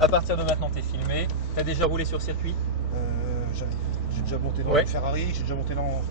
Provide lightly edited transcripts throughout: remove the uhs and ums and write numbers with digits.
À partir de maintenant, tu es filmé. Tu as déjà roulé sur circuit? J'ai déjà monté dans Ouais. une Ferrari, j'ai déjà monté dans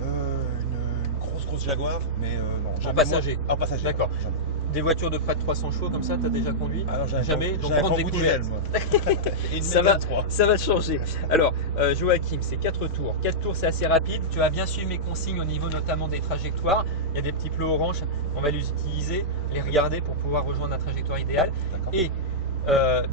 une grosse Jaguar, mais non, En jamais passager. En passager. D'accord. Jamais. Des voitures de près de 300 chevaux comme ça, tu as déjà conduit? Alors, Jamais. Donc j'avais un grande grand goût découverte. diesel, moi. Et une Ça va, Mégane 3. ça va changer. Alors, Joachim, c'est 4 tours. 4 tours, c'est assez rapide. Tu vas bien suivre mes consignes au niveau notamment des trajectoires. Il y a des petits plots orange. On va les utiliser, les regarder pour pouvoir rejoindre la trajectoire idéale. D'accord. Et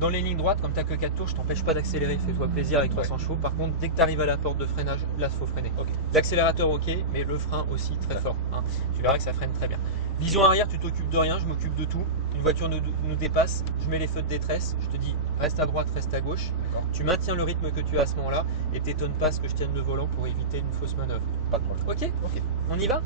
dans les lignes droites, comme tu n'as que 4 tours, je t'empêche pas d'accélérer. Fais-toi plaisir avec 300 chevaux. Par contre, dès que tu arrives à la porte de freinage, là, il faut freiner. Ok. L'accélérateur, ok, mais le frein aussi très fort. Hein. Tu verras que ça freine très bien. Vision arrière, tu t'occupes de rien, je m'occupe de tout. Une voiture nous dépasse, je mets les feux de détresse, je te dis reste à droite, reste à gauche. Tu maintiens le rythme que tu as à ce moment-là et t'étonnes pas ce que je tienne le volant pour éviter une fausse manœuvre. Pas de problème. Ok, Ok. on y va?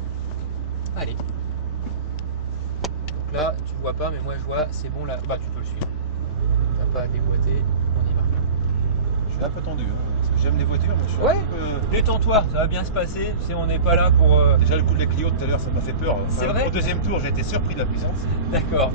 Allez. Donc là, tu vois pas, mais moi je vois, c'est bon là. Bah, tu peux le suivre. T'as pas à déboîter, on y va. Je suis un peu tendu, hein, parce que j'aime les voitures, mais je suis Ouais. un peu... Détends-toi, ça va bien se passer. Tu sais, on n'est pas là pour. Déjà, le coup de la Clio tout à l'heure, ça m'a fait peur. C'est vrai? Au deuxième tour, j'ai été surpris de la puissance. D'accord.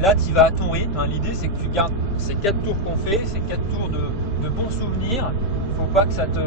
Là, tu vas à ton rythme. Hein. L'idée, c'est que tu gardes ces 4 tours qu'on fait, ces 4 tours de bons souvenirs. Faut pas que ça te,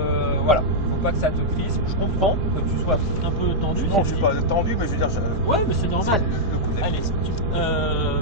voilà, faut pas que ça te crispe. Je comprends que tu sois un peu tendu. Non, je suis pas tendu, mais je veux dire... Ouais, mais c'est normal. Le coup de la Allez,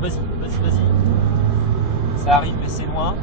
vas-y. Ça arrive, mais c'est loin.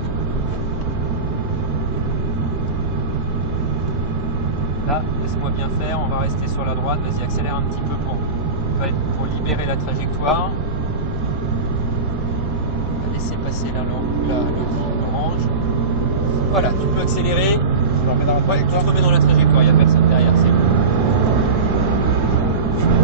Là, laisse-moi bien faire. On va rester sur la droite. Vas-y, accélère un petit peu pour libérer la trajectoire. Laissez passer le ligne orange. Voilà, tu peux accélérer. Je me remets dans la Ouais, tu trajectoire. te remets dans la trajectoire, il n'y a personne derrière, c'est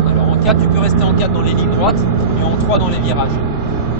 bon. Alors en 4, tu peux rester en 4 dans les lignes droites et en 3 dans les virages.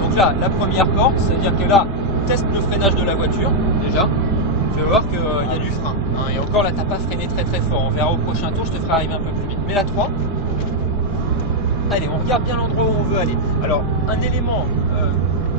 Donc là, la première porte, c'est-à-dire que là, teste le freinage de la voiture, déjà. Tu vas voir qu'il y a du frein. Hein, et encore là, tu n'as pas freiné très fort. On verra au prochain tour, je te ferai arriver un peu plus vite. Mais la 3, allez, on regarde bien l'endroit où on veut aller. Alors, un élément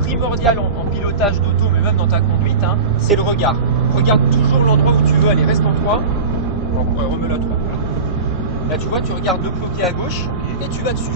primordial en pilotage d'auto, mais même dans ta conduite, hein, c'est le regard. Regarde toujours l'endroit où tu veux aller. Reste en 3. Ouais, remets la 3. Voilà. Là, tu vois, tu regardes le plot qui est à gauche et tu vas dessus.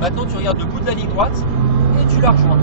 Maintenant, tu regardes le bout de la ligne droite et tu la rejoins.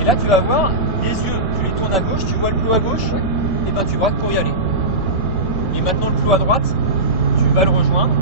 Et là, tu vas voir, les yeux, tu les tournes à gauche, tu vois le plot à gauche, et ben tu braques pour y aller. Et maintenant, le plot à droite, tu vas le rejoindre.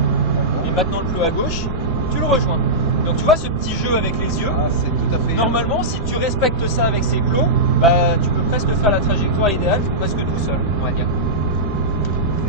Et maintenant, le plot à gauche, tu le rejoins. Donc tu vois ce petit jeu avec les yeux. Ah, c'est tout à fait... Normalement, si tu respectes ça avec ces plots, bah, tu peux presque faire la trajectoire idéale, presque tout seul, on va dire.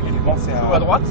Effectivement, c'est Plot à un... droite.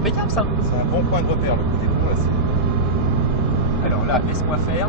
Impeccable ça. C'est un bon point de repère, le coup des plots, là, c'est... Alors là, laisse-moi faire.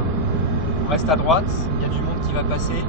On reste à droite, il y a du monde qui va passer.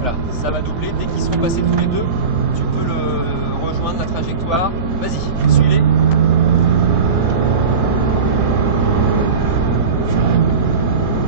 Voilà, ça va doubler. Dès qu'ils seront passés tous les deux, tu peux le rejoindre la trajectoire. Vas-y, suis-les.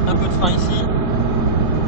Un peu de frein ici.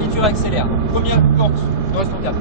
Et tu réaccélères. Première porte, il reste en 4.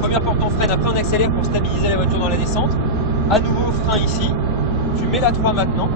Première porte, on freine, après on accélère pour stabiliser la voiture dans la descente. À nouveau, frein ici. Tu mets la 3 maintenant.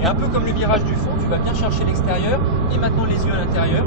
Et un peu comme le virage du fond, tu vas bien chercher l'extérieur. Et maintenant les yeux à l'intérieur.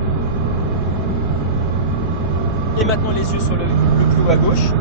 Et maintenant les yeux sur le plot à gauche.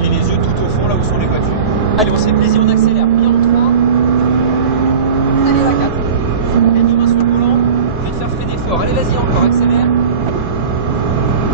Et les yeux tout au fond, là où sont les voitures. Allez, on se fait plaisir, on accélère. Bien en 3. Allez, la 4. Les deux mains sur le volant. Je vais te faire freiner fort. Allez, vas-y, encore, accélère.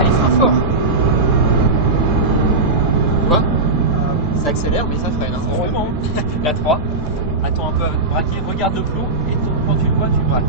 Allez, frein fort. Tu vois? Ça accélère, mais ça freine. Hein. Franchement. La 3. Attends un peu avant de braquer. Regarde le plot. Et quand tu le vois, tu braques.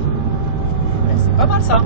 C'est pas mal ça.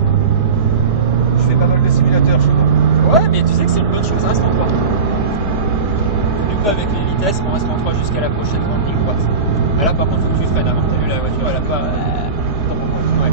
Je fais pas mal de simulateurs chez moi. Ouais, mais tu sais que c'est une bonne chose. Reste en 3. Du coup, avec les vitesses, on reste en 3 jusqu'à la prochaine grande ligne droite. Mais là, par contre, il faut que tu freines avant. T'as vu, la voiture, elle a pas. Ouais.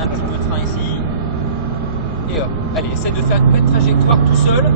Un petit peu de frein ici. Et hop. Allez, essaie de faire une belle trajectoire tout seul,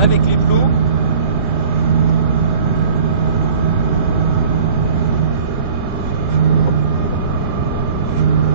avec les plots.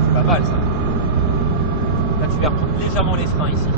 C'est pas mal ça. Là, tu vas reprendre légèrement les freins ici.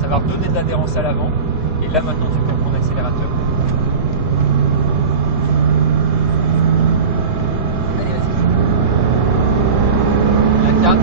Ça va redonner de l'adhérence à l'avant. Et là, maintenant, tu peux prendre l'accélérateur. Allez, vas-y. La 4.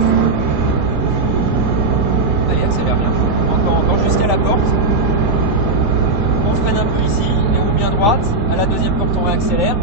Allez, accélère bien. Encore jusqu'à la porte. On freine un peu ici, et on bien droite. À la deuxième porte, on réaccélère.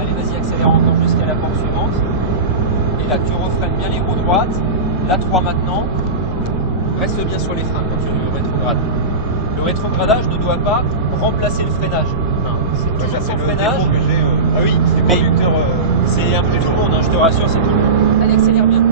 Allez, vas-y, accélère encore jusqu'à la porte suivante. Et là, tu refreines bien les roues droites. La 3 maintenant. Reste bien sur les freins quand tu rétrogrades. Le rétrogradage ne doit pas remplacer le freinage. Hein, c'est toujours c'est ton le freinage. défaut que j'ai. Ah oui, Les mais conducteurs. c'est un peu tout le monde, hein, je te rassure, c'est tout le monde. Allez, accélère bien.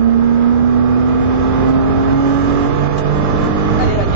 Allez, la 4.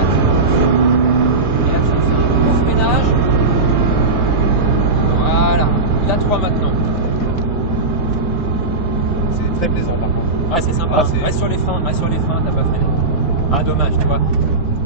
Et là, tu fais un gros freinage. Voilà. La 3 maintenant. C'est très plaisant par contre. Ah, c'est sympa. Ah, hein. Reste sur les freins, t'as pas freiné. Ah, dommage, tu vois.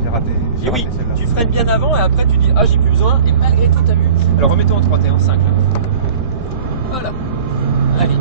J'ai raté. Et oui, celle-là. tu freines bien avant et après tu dis ah j'ai plus besoin et malgré tout t'as vu. Alors remets-toi en 3, t'es en 5 là. Voilà. Allez.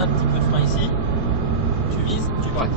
Un petit peu de frein ici. Tu vises, tu braques.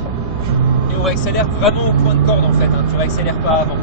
Et on réaccélère vraiment au point de corde en fait, hein. Tu réaccélères pas avant.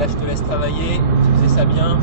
Là je te laisse travailler, tu faisais ça bien.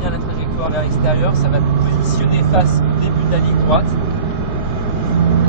Bien la trajectoire vers l'extérieur, ça va te positionner face au début de la ligne droite.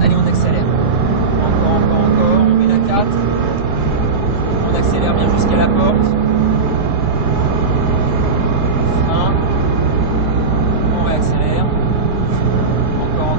Allez, on accélère. Encore, on met la 4. On accélère bien jusqu'à la porte. Frein. On réaccélère. Encore.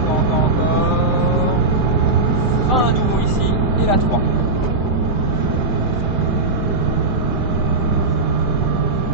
Frein à nouveau ici. Et la 3.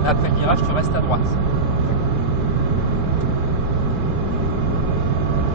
Après le virage, tu restes à droite.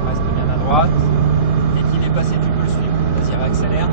Reste bien à droite. Dès qu'il est passé, tu peux le suivre. Vas-y, réaccélère.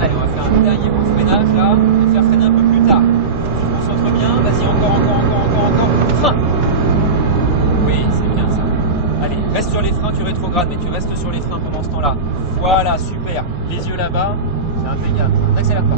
Allez, on va faire un dernier coup de freinage là, et faire freiner un peu plus tard. Tu te concentres bien, vas-y, encore. Frein. Oui, c'est bien ça. Allez, reste sur les freins, tu rétrogrades, mais tu restes sur les freins pendant ce temps-là. Voilà, super. Les yeux là-bas, c'est impeccable. N'accélère pas.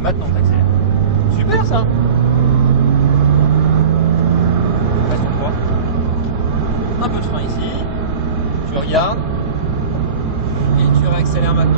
Maintenant, t'accélères. Super ça. Reste en droit. Un peu de frein ici. Tu regardes. Et tu réaccélères maintenant.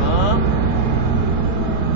Frein.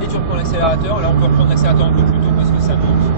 Et tu reprends l'accélérateur. Là, on peut reprendre l'accélérateur un peu plus tôt parce que ça monte.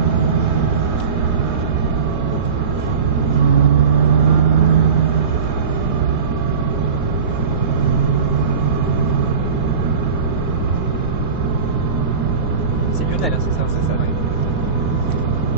C'est Lionel, hein, c'est ça, Oui.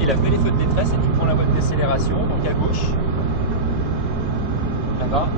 Il a fait les feux de détresse et tu prends la voie de décélération, donc à gauche. Là-bas,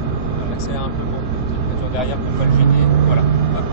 on accélère un peu pour que la voiture derrière pour ne pas le gêner. Voilà. Hop.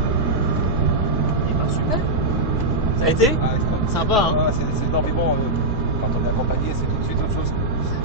Et ben super. Ça a été Ah, sympa, hein. Ouais, c'est non, mais bon, quand on est accompagné, c'est tout de suite autre chose.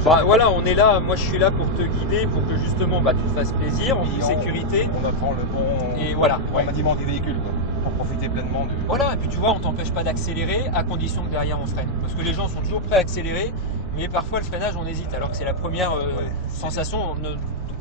Bah, voilà, on est là, moi je suis là pour te guider, pour que justement tu te fasses plaisir, en toute sécurité. On apprend le bon Et voilà, ouais. maniement du véhicule, quoi, pour profiter pleinement du. Voilà, et puis tu vois, on t'empêche pas d'accélérer à condition que derrière on freine. Parce que les gens sont toujours prêts à accélérer, mais parfois le freinage on hésite, alors que c'est la première sensation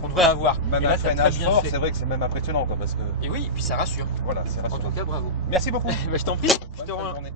qu'on devrait avoir. Même Et un là, t'as très freinage bien fort, fait. c'est vrai que c'est même impressionnant, quoi, parce que. Et oui, et puis ça rassure. Voilà, c'est En rassurant. tout cas, bravo. Merci beaucoup. Bah, je t'en prie, je te Bonne fin de rends. journée.